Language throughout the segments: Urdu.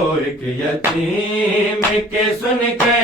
وہ ایک یتیم کے سن کے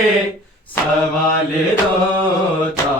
سوال روتا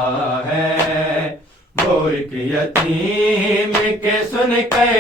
ہے، وہ ایک یتیم کے سن کے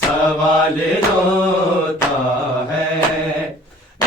سوال روتا ہے۔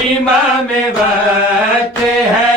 امام وقت ہے،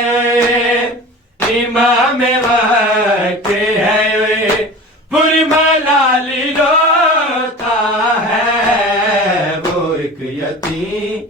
امام وقت ہے، پوری ملال روتا ہے، وہ ایک یتیم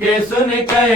کے سن کے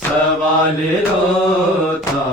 سوال روتا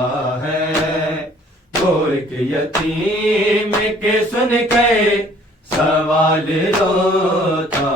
ہے، وہ ایک یتیم کے سن کے سوال روتا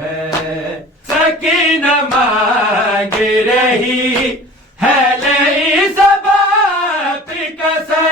ہے۔ سکینہ مانگ رہی ہے لئی باپ کا سے،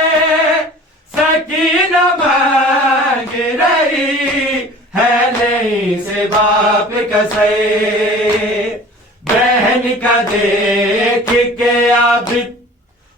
سکینہ مانگ رہی ہے لئی سے باپ کا سے، بہن کا دیکھ کے عابد،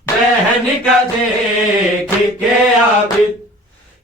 بہن کا دیکھ کے عابد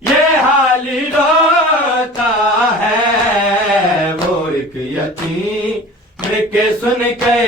یہ حال روتا ہے، وہ ایک یتیم کے سن کے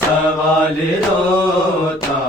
سوال روتا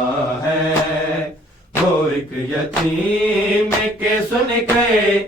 ہے، وہ ایک یتیم کے سن کے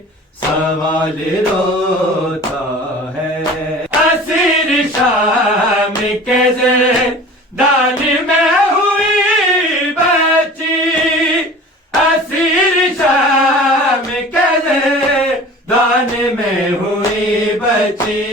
سوال روتا ہے۔ اسیر شام کے زندان میں ہوئی بچی، اسیر شام کے زندان میں ہوئی بچی،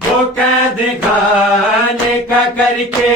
وہ قید خانے کا کر کے،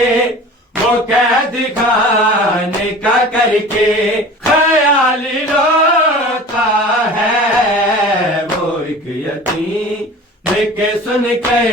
وہ قید خانے کا کر کے خیال روتا ہے، وہ ایک یتیم کے سن کے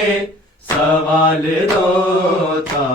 سوال روتا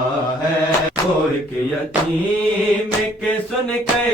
ہے، وہ ایک یتیم کے سن کے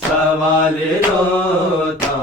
سوال روتا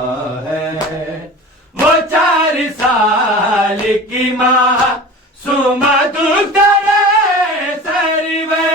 ہے۔ وہ 4 سال کی معصوم دختر سروے،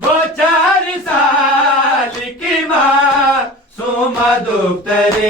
وہ 4 سال کی معصوم دختر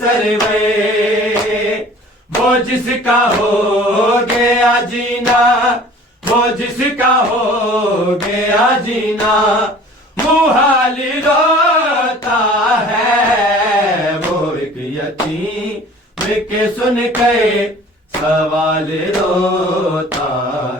سروے، وہ جس کا ہو گیا جینا، وہ جس کا ہو گیا جینا محال روتا ہے، وہ ایک یتیم کے سن کے سوال روتا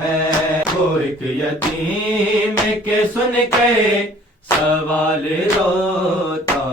ہے، وہ ایک یتیم کے سن کے سوال روتا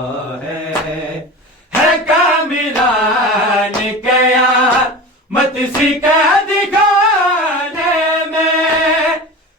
ہے۔ کامران قیامت سکہ دکھانے میں،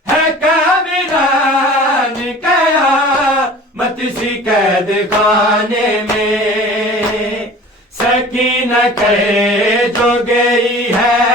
ہے کامران قیامت سکہ دکھانے میں، سکینہ کہے جو گئی ہے،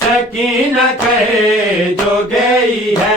سکینہ کہے جو گئی ہے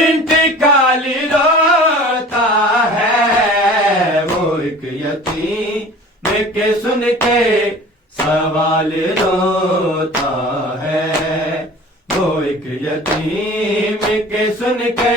انتقال روتا ہے، وہ ایک یتیم کے سن کے سوال روتا ہے، وہ ایک یتیم کے سن کے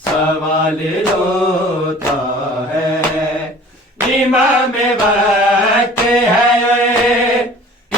سوال روتا ہے۔ امام وقت ہے،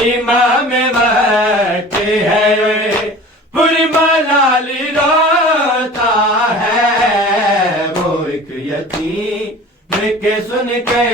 امام وقت ہے، پوری ملال روتا ہے، وہ ایک یتیم کے سن کے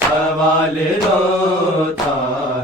سوال روتا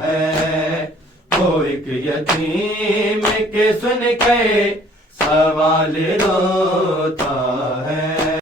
ہے، وہ ایک یتیم کے سن کے سوال روتا